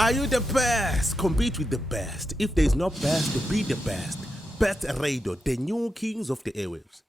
Are you the best? Compete with the best. If there is no best, be the best. Best Radio, the new kings of the airwaves.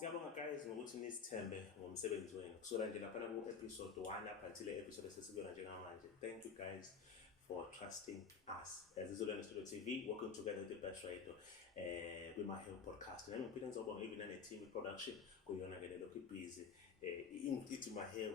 Siyabonga guys ngokuthi nisithembe ngomsebenzi wenu. Kusukela lapha ku-episode 1 up until episode esesibeka njengamanje. Thank you guys for trusting us. As Zululand TV, working together with the best radio with Mahewu Podcast. Nami ngiphinde ngizobonga even nane-team production kuyona ke lokhu busy. Ithi Mahewu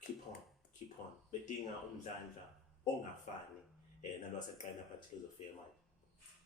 keep on. Bedinga umdlandla ongafani nalwaseqala lapha till uzofika manje.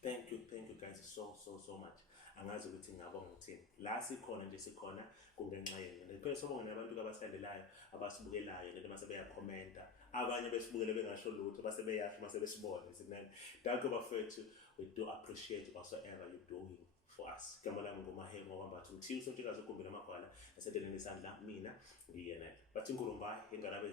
Thank you guys so much. Angazi ukuthi ngabonga ukuthini. La sikhona nje sikhona kungenxa yenu. Phela sobonga nabantu abasilandelayo, abasibukelayo, nento mase beyakhomenta. Abanye besibukele bengasho lutho, base beyasho mase besibona isinani. Thank you bafethu. We do appreciate whatsoever you're doing for us. Igama lami nguMahewu Mbatha. Ngithiwe sontshikazi ukumbela amagwala esedeleni isandla mina ngiyena. Bathi inkulumbayi ingalabe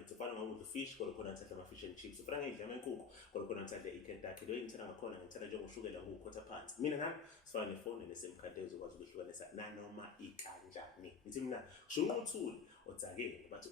tsefana ngokudla fish kodwa khona ngithatha ama fish and chips. Ufana ngidla inkukhu kodwa khona ngithatha iKentucky. Lo ngithanda ngakhona ngithanda njengoshukela ngokukhotha phansi. Mina nami sifana nefoni nesimkhadi ezokwazi ukuhlukanisa nanoma ikanjani. Ngithi mina shunquthuli odzakeni bathi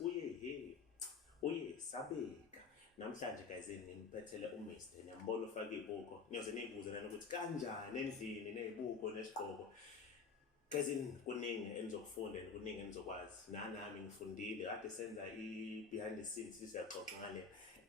uye sabeka. Namhlanje guys nginiphethele uMr Nyambolo ufaka ibuko. Ngiyoze niyibuze nani ukuthi kanjani endlini nezibuko nesigqoko. Guys kuningi enizokufunda kuningi enizokwazi. Nami ngifundile kade senza behind the scenes siyaxoxa ngale.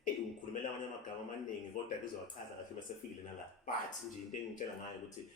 Ngikhulumela amanye amagama amaningi kodwa kuzowachaza kahle bese fikile nala. But nje into engitshela ngayo ukuthi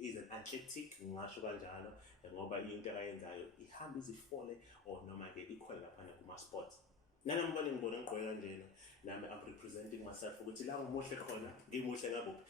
is an athletic ngisho kanjalo ngoba into ayenzayo ihamba izifole or noma ke ikhona lapha kuma sports. Nami ngibona ngigqoke kanjena nami I'm representing myself ukuthi la umuhle khona ngimuhle ngakuphi.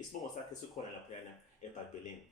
Isibongo sakhe sikhona lapha yana eBhayibhelini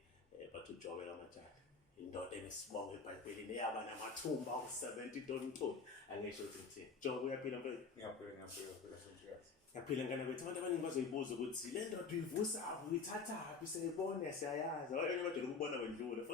bathu Jobela Matjala. Indoda enesibongo eBhayibhelini eyaba namathumba awu-70 tonto. Angisho ukuthi ngithini. Job uyaphila mfethu? Ngiyaphila sontsikazi. Yaphila ngana kwethu abantu abaningi bazoyibuza ukuthi le ndoda uyivusa uyithatha siyayibona siyayazi oyena bade ukubona kwendlule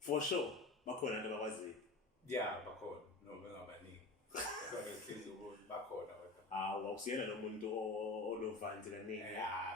for sure bakhona abantu abakwaziyo Bakhona noma bengabaningi kodwa ihlezi bakhona kodwa awusiyena nomuntu olovanzi kaningi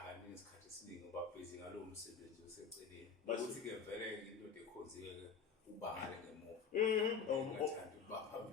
kaningi isikhathi esiningi ubabhizi ngalo msebenzi oseceleni ukuthi ke vele into ekhonzile ubangale ngemuva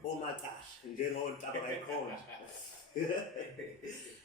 omaqashi njengonhlaba kayikhona.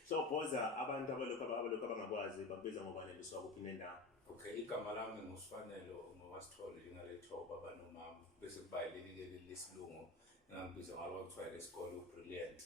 So boza abantu abalokhu abangakwazi babiza ngobani liswa kuphi nendawo. Okay, igama lami nguSfanelo Sithole njengalethoba abanomama bese kubayileli lesilungu ngibiza ngalo kuthiwa lesikole ubrilliant.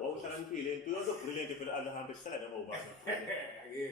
Wawuhlakaniphile into yozo brilliant phela ahambe ehlala noma ubani.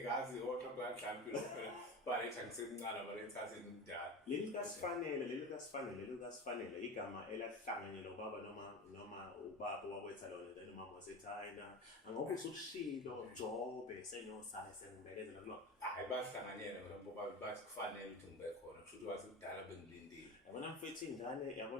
Ngazi kodwa bayahlakaniphile phela baletha ngisemncane balethathe umdala. Leli kaSfanele igama elahlanganyelwa ubaba noma ubaba wakwetha lona then umama wasethayina ngoba usushilo Jobe senosale sengibekezela kulo. Bahlanganyela ngoba bathi kufanele ukuthi ngibe khona kusho ukuthi wasikudala bengilindile. Yabona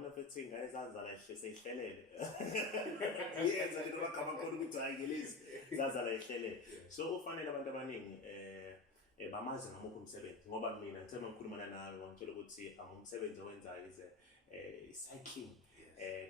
mfethu ingane zazala eseyihlelele. Yenza into bakama khona ukuthi hayi ngelezi zazala ehlelele. So ufanele abantu abaningi bamazi ngamukho umsebenzi ngoba mina ngithema ngikhulumana nawe ngitshela ukuthi umsebenzi owenzayo is cycling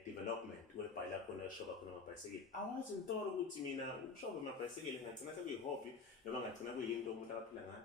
development webhayila khona eshoba khona amabhayisikili. Awazi ngithola ukuthi mina ukushoba amabhayisikili ngagcina sekuyihobby noma ngagcina kuyinto umuntu abaphila ngayo.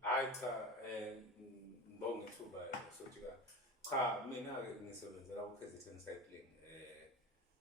Hayi cha ngibonga ithuba sontsikazi. Cha mina ke ngisebenzela ku-Kaizen cycling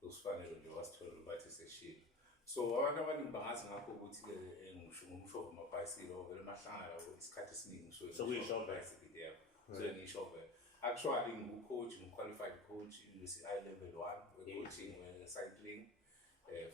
uSfanelo nje wasithola bathi seshilo. So abantu abaningi bangazi ngakho ukuthi ke ngisho ngumshovu amabhayisikili ovela emahlangana lapho isikhathi esiningi so kuyishovu bicycle yabo. So ngishove. Actually ngu-coach, ngu-qualified coach UCI level 1 we-coaching cycling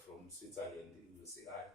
from Switzerland UCI.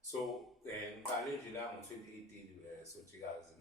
So ngiqale nje la ngo-2018 sontsikazi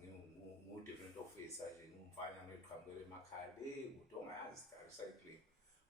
ngu-different officer nje ngumfana ngiqhamuke emakhaya kodwa ongayazi cycling.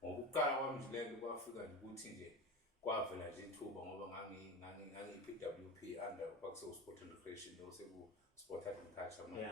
Ngokuqala kwami nje lento kwafika nje ukuthi nje kwavela nje ithuba ngoba ngangi-PWP under kwakusewu sport and recreation lo seku-sport agriculture manje.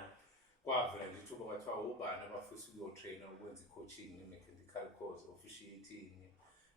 Kwavela nje ithuba kwathiwa ubani abafisa ukuyotrainer ukwenza i-coaching ne-mechanical course officiating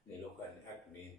ne-local admin.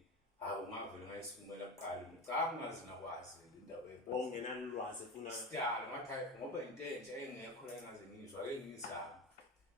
Ungavele ngayisungumela kuqala ngicanga ngazi nakwazi ongenalwazi ufuna style ngathi ngoba into entsha engekho la engaze ngizwa ake ngizame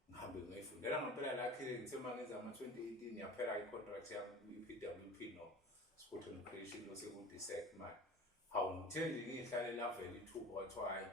ngihambe ngiyifundela ngempela lakhe ngithe mangenza ama-2018 yaphela i-contract yami i-PWP no Sport and Recreation lose ku-dissect manje hawu ngithe nje ngihlale lavela ithuba kwathiwa hayi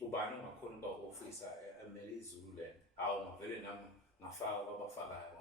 ubani ongakhona ukuba-officer emele iZululand hawu ngavele nami ngafaka kwabafakayo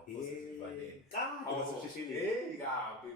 ngaphoseivaneni kabi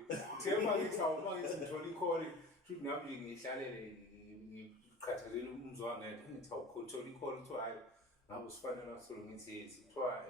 themba ngithi awuma ngithi ngithola ikholi futhi nami ngihlalele ngiqhathazele umzwangedwa ngithi awukhothole ikholi kuthiwa hayi ngabe uSfanelo Sithole ngithi yethi kuthiwa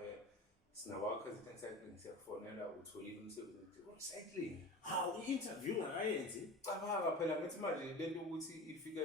sinabakho ezicycling siyakufonela utholile umsebenzi recycling hawu i-interview ngakayenzi cabanga phela ngithi manje lento ukuthi ufike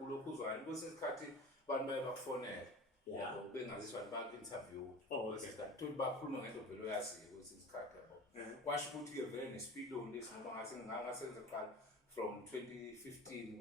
ulokhu uzwana kwesinye isikhathi abantu baye bakufonela yabo bengaziswa baka-interview kwesikhathi bakhuluma ngento vele oyaziyo kwesinye isikhathi yabo kwasho ukuthi-ke vele nesipiloni lesi ngoba ngasenza kuqala from 2015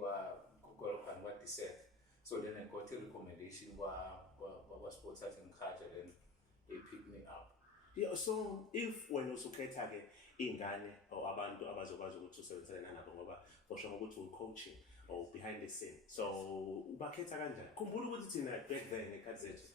kwalokhani kwa-dissect so then I got a recommendation kwa-Sports Art and Culture then they picked me up. Yeah, so if wena usukhetha-ke iy'ngane or abantu abazokwazi ukuthi usebenzisane nabo ngoba bosho ngokuthi u-coaching or behind the scene so ubakhetha kanjani? Khumbula ukuthi thina back then ngekhathi zethu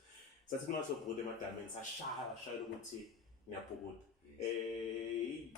sathi kungasobhukuda emadameni sashayela ukuthi ngiyabhukuda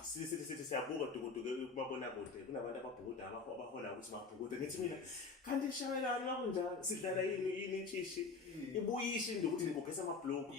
sithi siyabuka dukuduke kumabonakude kunabantu ababhukuda abahola ukuthi babhukude ngithi mina kanti shayelani ngakunjalo sidlala yini itshishi ibuyishi into ukuthi ngigogesa amabhloko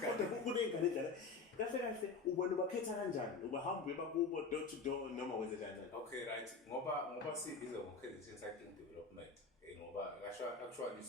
kodwa kuney'ngane edlala kahle ubona ubakhetha kanjani ubahamba uyebakubo door to door noma wenze kanjani? Okay right ngoba siyibiza ngokukhetha cycling development ngoba actually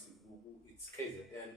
it's KZN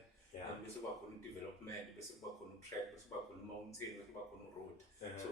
bese kuba khona i-development bese kuba khona u-track bese kuba khona i-mountain bese kuba khona u-road so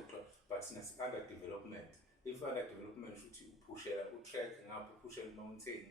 but sina under development if under development shuthi uphushela u-track ngapha uphushela i-mountain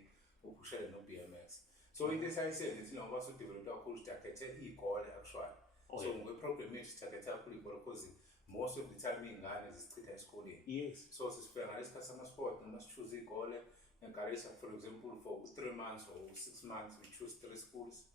uphushela no-BMX so into esayisenze thina ngoba sidevelopta kakhulu sitakhethe iy'kole actually so ngokwe-program yethu sitakhethe kakhulu iy'kole because most of the time iy'ngane zisichitha esikoleni yes so sisifika ngalesi khathi sama-sport noma si-choose iy'kole ngalesa for example for 3 months or 6 months we choose 3 schools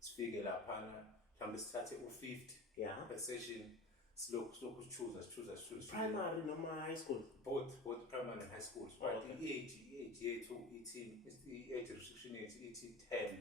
sifike laphana mhlawumbe sithathe u-50 per session silokhu sichoose primary noma high school both primary and high schools but i-age yethu i-age restriction yethu ithi 10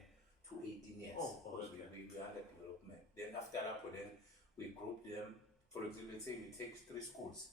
to 18 years because we under development then after lapho then we group them for example let's say we take 3 schools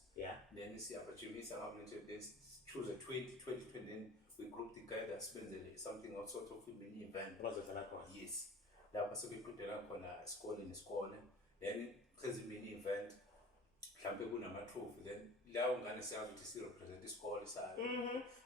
then siyabajimisa ngabo then choose a 20 then we group together spend something of sort of mini event abazodlala khona yes lapha sokuqhudela khona isikole then crazy mini event mhlambe kunama-trophy then lawo ngane siyazi ukuthi si-represent isikole sayo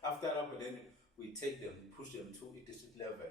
after lapho then we take them we push them to i-district level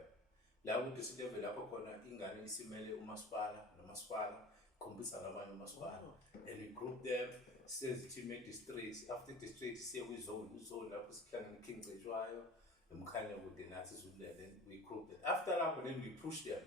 la ku-district level lapho khona ingane isimele umasipala nomasipala ikhombisa nabanye umasipala and we group them size-team districts after district siye kwizone lapho sihlangene ikhingcetshwayo nomkhanyakude nathi Zululand then we group them after lapho then we push them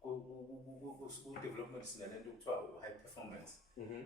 ku-development sinalento kuthiwa high performance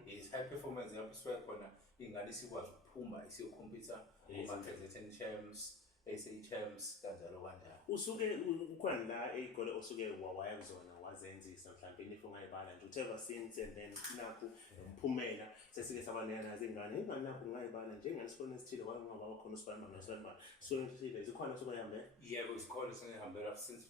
is high performance lapho sifike khona iy'ngane isikwazi ukuphuma isiyokhompyutha kuma-KZN champs SA-champs kanjalo usuke ukhona la ey'kole osuke waya kuzona wazenzisa mhlawumbe if ungayibala nje whatever since and then nakho umphumela sesike sabaneka nazo iy'ngane nakho ungayibala njengani isikoleni esithile wangaba wakhona uSfanelo noSfanelo so esithile zikhona suke yambe yebo isikole sengihambela since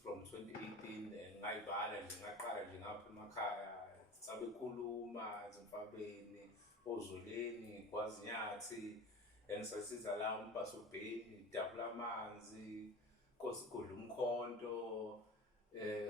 from 2018 ngayibala nje ngaqala nje ngapha emakhaya sabe khuluma eZimfabeni oZoleni kwaZinyathi and sasiza la uMbasobheni dabula amanzi kosigudla umkhonto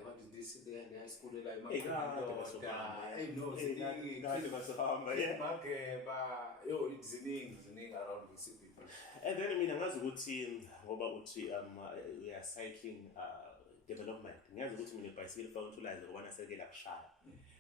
what did this the school la Mageba ziningi around the city and then mina ngazi ukuthi ngoba uthi we cycling development ngiyazi ukuthi mina ibhayisikili fa utulaze ngoba nasekela kushaya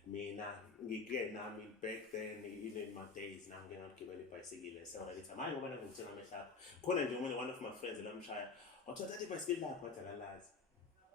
mina ngike nami back then in my days nami ngeke ngigibela ibhayisikili several times manje ngoba ngithenga amehla khona nje one of my friends lamshaya wathatha ibhayisikili lakho wadalalazi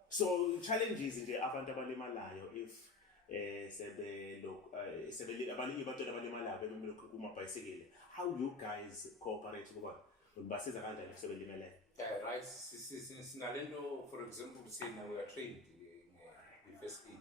so challenges nje abantu abalimalayo if abantu abalimalayo bemilokhu kumabhayisikili how you guys cooperate kuba basiza kanjani sebelimele right sinalento for example sina we are trained in first aid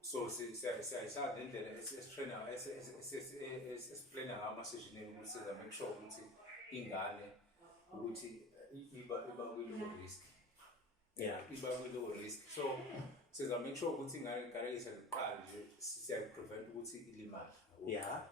so siyayishada indlela esitrainer ama-sessionini ukuthi siza make sure ukuthi ingane ukuthi iba kwi-low risk. Yeah. Iba kwi-low risk. So siza make sure ukuthi ingane isakuqala nje siyaprevent ukuthi ilimale. Yeah.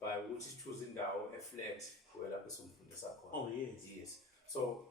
By ukuthi sichoose indawo e-flat lapho somfundisa khona. Oh yes. Yes. So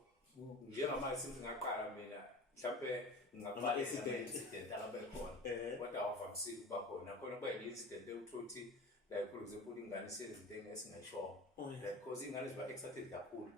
njengamanje singaqala mina mhlambe ngingaqala incident akabe khona. Kodwa awavamisile ukuba khona. Khona kuba i-incident ewuthi like for example ingane isezinto esingayisho. Like because ingane ziba excited kakhulu.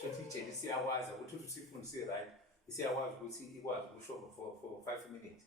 Futhi ijeni siyakwazi ukuthi usifundise right. Isiyakwazi ukuthi ikwazi ukusho for 5 minutes.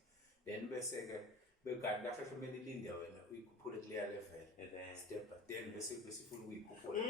Then bese ke bekanti kahle kumele ilinde wena uyikhuphule clear level step by then bese ifuna ukuyikhuphula.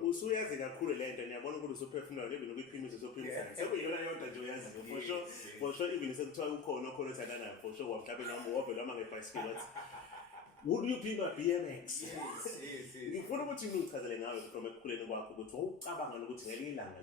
Usuyazi kakhulu lento ngiyabona ukuthi usuphefumula lebe nokuyiphimisa usuphimisa. Sekuyona yonke nje uyazi for sure even sekuthiwa ukhona othanda nayo for sure mhlawumbe nami wobela uma ngebicycle wathi would you be my BMX? Yes. Ngifuna ukuthi ngichazele ngawe from ekukhuleni kwakho ukuthi ucabanga ukuthi ngelinye ilanga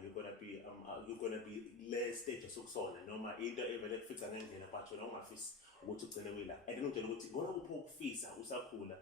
you're gonna be le stage sokusona noma into evele kufica ngendlela but wena ungafisi ukuthi ugcine kwila. And then utshela ukuthi ngona kupho ukufisa usakhula.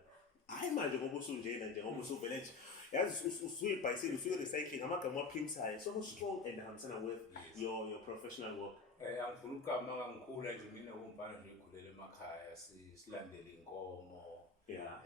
Hayi manje ngoba usunjena nje ngoba usuvele nje. Yazi usuyibhayisikile usuye recycling amagama waphimsayo so strong and hambisana with your professional work. Angifuna ukugama ngikhula nje mina kumbana nje ngikhulele emakhaya silandele inkomo. Yeah.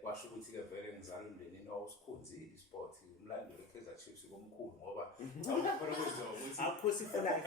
Kwasho ukuthi ke vele ngizalwa emndenini owusikhonzile isport umlando weKaizer Chiefs komkhulu ngoba awukhona kwenza ukuthi akho sifolayo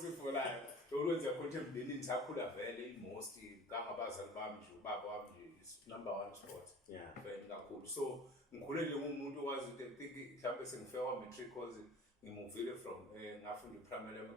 sifolayo lokwenza konke emndenini sakhula vele most kangabazali bami nje ubaba wami nje number 1 sport. Yeah. Vele kakhulu so ngikhule nje umuntu owazi ukuthi mhlawumbe sengifika kwa matric cause ngimuvile from ngafunda primary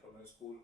primary school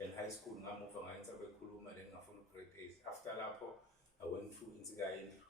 and high school ngamuva ngayenza bekhuluma then ngafunda grade 8 after lapho I went to Insigayini.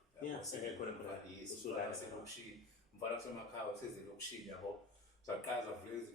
Usulala selokishini. Mfana kusemakhaya usezelokishini yabo. Saqhaza vele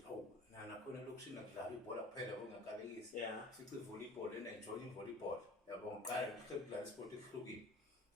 nana khona lokishini akudlala ibhola kuphela ungakalekisi. Sithi volleyball and enjoy volleyball. Yabo ngiqala ukudlala sport ehlukile.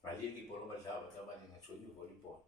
Ngaliyeka ibhola badlala abantu abaningi enjoy volleyball.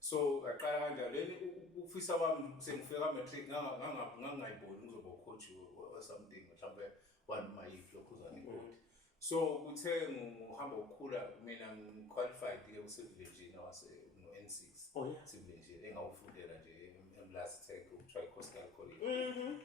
So aqala kanjalo leni ufisa wami sengifika matric ngangayiboni ngizoba coach or something mhlawumbe one mayif lokho uzangikhona. So kuthe ngihamba ukukhula mina ngiqualified ke ucivil engineer wase no N6 civil engineer engawufundela nje eMlazi Tech uTricoastal College.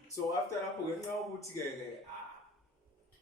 So after lapho ngenxa ukuthi ke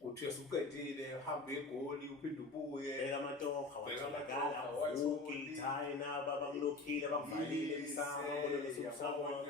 uthi usuqedile hamba egoli uphinde ubuye amatoha wathakala wathi thina babakulokhile bakuvalile emsamo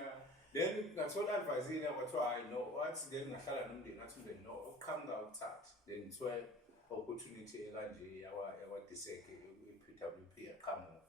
then ngathola advice ina kwathiwa hayi no wathi then ngahlala nomndeni ngathi umndeni no ukuqhamuka ukuthatha then ngithiwe opportunity ekanje yakwa Diseke ePWP yaqhamuka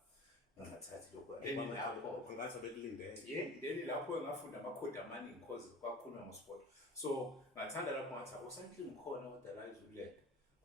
ngathathi lokho then lapho ngathi bekulindele then lapho ngafunda amakhodi amaningi because kwakhuluma ngosport so ngathanda lapho ngathi awusanhle ngikhona kodwa la Zululand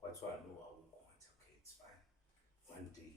kwathiwa no awukho ngathi okay it's fine one day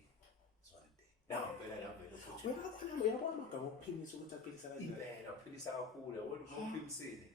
now phela la vele futhi wena khona uyabona amagama okuphimisa ukuthi aphilisa kanjani impela aphilisa kakhulu wona ukuphimisile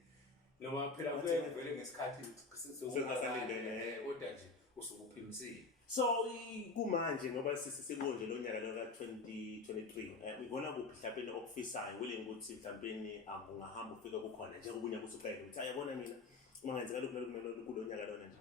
noma phela vele ngesikhathi sokusalindele kodwa nje usukuphimisile so kumanje ngoba sisekunje lo nyaka lo ka 2023 ngibona kuphi mhlawumbe okufisayo wile ukuthi mhlawumbe ungahamba ufike kukhona nje ukunya kusubheka ukuthi ayabona mina uma ngenzeka lokho kumele kulo nyaka lona nje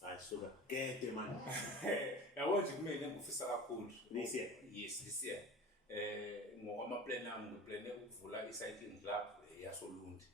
hayi suka gede man yabo nje kumele ngifisa kakhulu this year this year ngokwama plan ami ngiplane ukuvula i-cycling club yaSolundi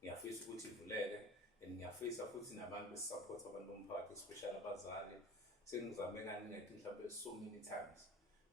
ngiyafisa ukuthi ivuleke and ngiyafisa futhi nabantu besupport abantu bomphakathi especially abazali sengizame kaningi mhlawumbe so many times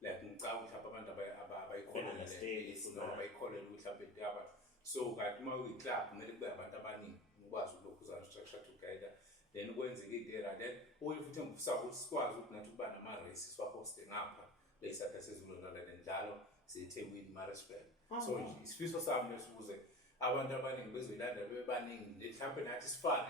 like ngicabanga mhlawumbe abantu abayikholela le abayikholela mhlawumbe ndaba so kanti uma uyi-club kumele kube abantu abaningi ukwazi lokhu structure to guide then kwenzeke into era then oye futhi ngifisa ukuthi sikwazi ukuthi nathi kuba nama-race siwahoste ngapha leyisatha seZululand nendlalo seThekwini Maritzburg so isifiso sami lesikuze abantu abaningi bezoyilanda bebaningi mhlawumbe nathi sifane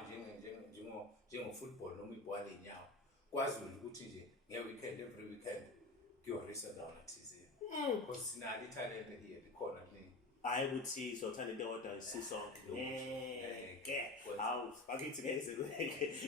njengo-football noma ibhola lenyawo kwazi ukuthi nje nge-weekend every weekend kuyorace endawana thizeni because sinalo ithalente here likhona kuningi hayi ukuthi sothanda into kodwa sisonke hawu akithi ngeze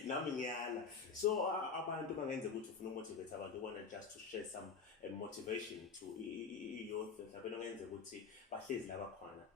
nami ngiyala so abantu bangenza ukuthi ufuna umotivate abantu ubona just to share some motivation to youth mhlawumbe ngenze ukuthi bahlezi laba khona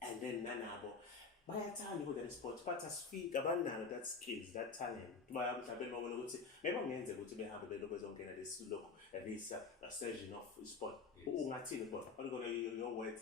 and then nanabo bayathanda ukudlala sport but asifiki abanalo that skills that talent baya mhlawumbe babona ukuthi maybe kungenzeka ukuthi behambe belokho bezongena lesilokho this surgeon of sport ungathini bona khona your words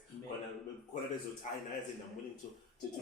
khona bezothi hayi naye izinto I'm willing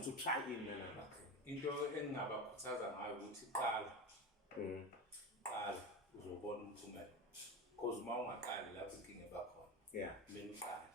to try in nana into engingabakhuthaza ngayo ukuthi qala uzobona umphumela because uma ungaqali lapho inkinga ebakhona kumele uqale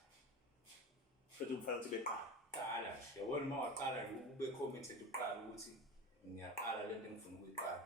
futhi kufanele ukuthi beqala qala yabona uma waqala nje ube committed uqala ukuthi ngiyaqala lento engifuna ukuyiqala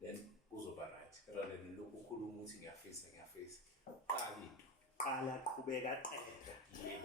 then kuzoba right rather than lokhu ukhuluma ukuthi ngiyafisa qala into qala qhubeka qeda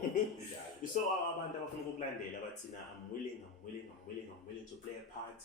yebo so abantu abafuna ukukulandela bathina I'm willing to play a part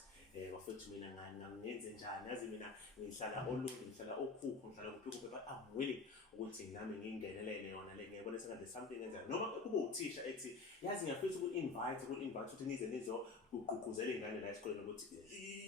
bafethu mina ngangenze njani yazi mina ngihlala olunye ngihlala okhupho ngihlala kuphi but I'm willing ukuthi nami ngingenelele yona le ngiyabona sengathi something enza noma kube uthisha ethi yazi ngiyafisa invite ukuthi nize nizokuqhuquzela ingane la esikoleni ukuthi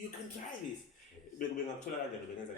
you can try this bekungakuthola kanjani bengenza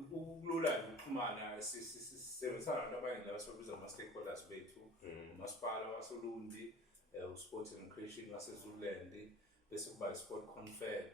ukulula ukuxhumana sisebenzisana nabantu abaningi laba sibabiza ama-stakeholders bethu umasipala waseLundi uSport and Recreation waseZululand bese kuba iSport Confed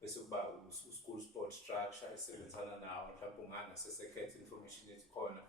bese kuba uSchool Sport Structure esebenzisana nawo mhlawumbe ungana sesekhetha information ethi khona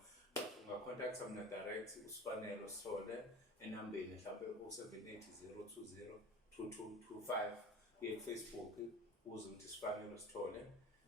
ungacontact mina direct uSfanelo Sithole enambeni mhlawumbe u7802022225 kuFacebook uze uthi Sfanelo Sithole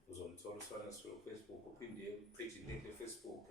uzomthola uSfanelo Sithole kuFacebook uphinde page link eFacebook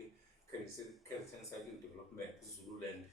Curtin Cycling Development Zululand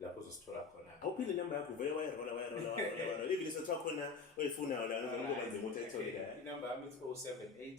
lapho uzosithola khona awuphinde inamba yakho vele wayirola even isathiwa khona oyifunayo la ngoba nzima ukuthi ayithole la inamba yami ithi 078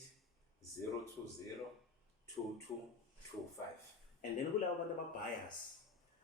020 2225 and then kulabo abantu ababias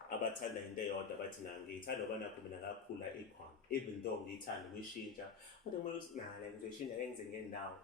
abathanda into eyodwa bathi na ngiyithanda ngoba nakho mina ngakhula ikhona even though ngiyithanda ukuyishintsha kodwa kumele usinale ngizoyishintsha ngenze ngendawo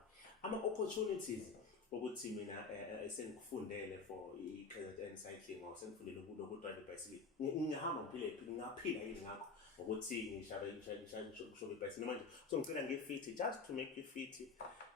ama opportunities ukuthi mina sengikufundele for i-KZN cycling or sengifundele ukudrive ibicycle ngihamba ngiphila yini ngakho ukuthi ngishabe ibicycle manje so ngicela ngifit just to make you fit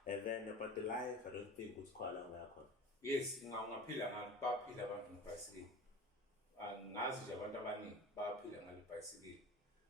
and then about the life I don't think ukuthi khona ngakho yes ngaphila ngalo baphila abantu ngebicycle angazi nje abantu abaningi baphila ngale bicycle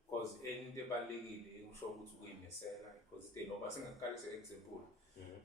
because into ebalekile usho ukuthi ukuyimisela because they noba singaqalisa example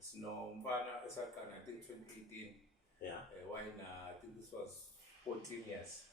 sinomfana esaqala I think 2018 wayena I think this was 14 years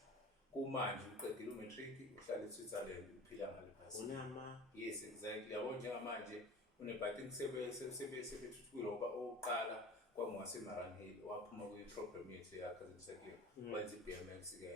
kumanje uqedile umatric uhlala eSwitzerland uphila ngale bicycle unama yes exactly yabo njengamanje unebathi sebethuthukile ngoba oqala kwangwasemaranhill waphuma kwi-program yethu yakhe zensekiyo wenza i-BMX ke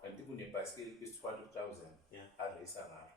kanti kunebicycle is-200,000 arayisa ngalo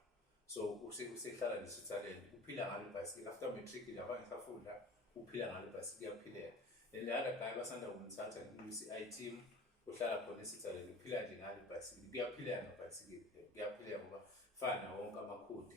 so usehlala neSwitzerland uphila ngalo bicycle after matric labanye safunda uphila ngalo bicycle yaphileka then the other guy basanda kumthatha ngu-CI team uhlala khona eSwitzerland uphila nje ngalo bicycle kuyaphileka ngabicycle kuyaphileka ngoba fana wonke amakhodi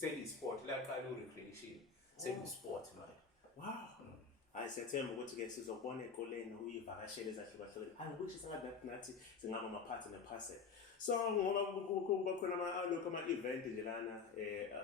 seli-sport laqala u-recreation seli-sport manje wow hayi siyathemba ukuthi-ke sizobona ey'koleni uyivakashele ezahlukahlukene angikusho sengathi nathi singaba amaphathi nephasela so ngoba kuba khona lokhu ama-event nje lana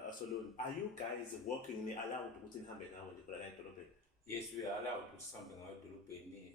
asoloni are you guys working ni-allowed ukuthi nihambe ngawo nje khona la edolobheni yes we are allowed ukuthi sihambe ngawo edolobheni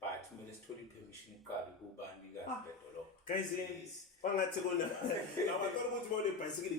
but kumele sithole i-permission kuqala kubanikazi bedolobha guys bangathi kona abathola ukuthi bawule bhayisikili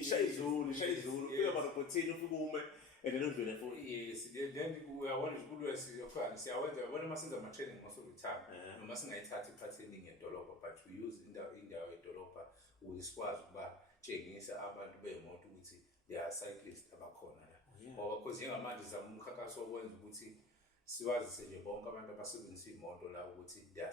ishayizulu fika barobhothini ufike ume and then udlule futhi yes then uyabona nje kulwesi yofana siyawenza yabona uma senza ama-training most of the time noma singayithathi iphathi eningi edolobha but we use indawo edolobha ukuze sikwazi ukuba tshengisa abantu bey'moto ukuthi they are cyclists abakhona la ngoba because njengamanje zama umkhankaso wokwenza ukuthi siwazise nje bonke abantu abasebenzisa iy'moto la ukuthi they are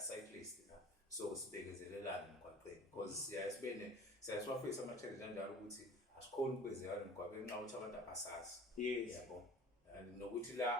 cyclists la so sibekezelelane emgwaqeni because siyasiwafisa ama-challenge anjalo ukuthi asikhona ukwenzekala emgwaqeni nxa ukuthi abantu abasazi yabo nokuthi la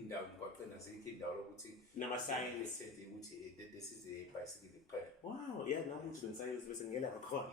indawo emgwaqeni azikho indawo lokuthi nama-signs esenze ukuthi this is a bicycle kuphela wow nami ukusebenzisa bese ngela kakhona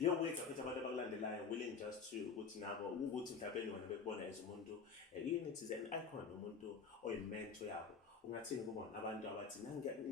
yo wethu futhi abantu abakulandelayo willing just to ukuthi nabo ukuthi mhlawumbe wena bekubona as umuntu yini is an icon umuntu oyimentor yabo ungathini kubona abantu abathi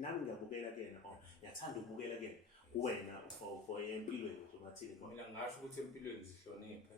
nami ngiyabukela kuyena ngiyathanda ukubukela kuyena wena for empilweni ungathini mina ngingasho ukuthi empilweni zihloniphe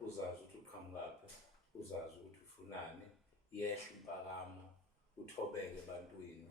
uzazi ukuthi uqhamukaphi uzazi ukuthi ufunani yehle impakamo uthobeke ebantwini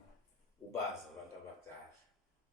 ubazi abantu abadala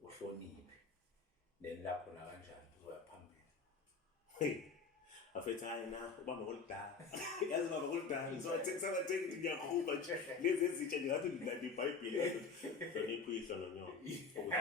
uhloniphe then lapho na kanjani uzoya phambili Hey, afethu hayi na ubamba koludala yazi ubamba koludala so sabathengi ngiyakhuba nje lezi ezitsha nje ngathi ngilanda iBhayibheli hlonipha uyihlo nonyoko ukuthi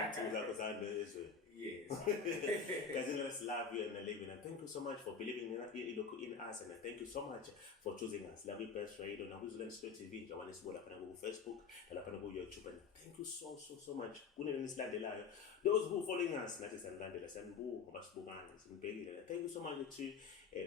insizwa zakho zande ezweni. Yes. Guys, let's love you and live and thank you so much for believing in us and thank you so much for choosing us. Love you best radio na Zululand TV nje wanesibola lapha ku Facebook lapha ku YouTube and thank you so much kunene nisilandelayo. Those who following us nathi sanilandela sanibonga ngoba sibukane simbekile. Thank you so much to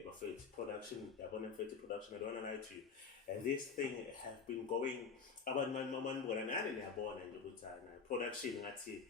Mafethi production yabona Mafethi production I don't want to lie to you. And this thing have been going abantu manibona nani niyabona nje ukuthi na production ngathi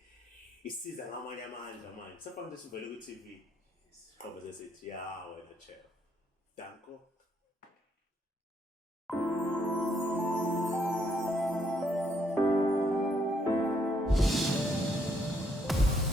isiza ngamanye amandla manje safana nje sivele ku TV qobe sesithi ya wena chela danko.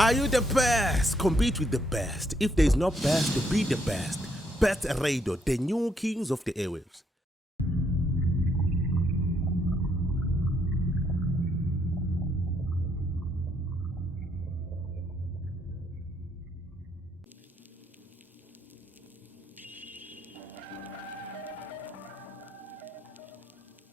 Are you the best? Compete with the best. If there is no best, be the best. Best Radio, the new kings of the airwaves.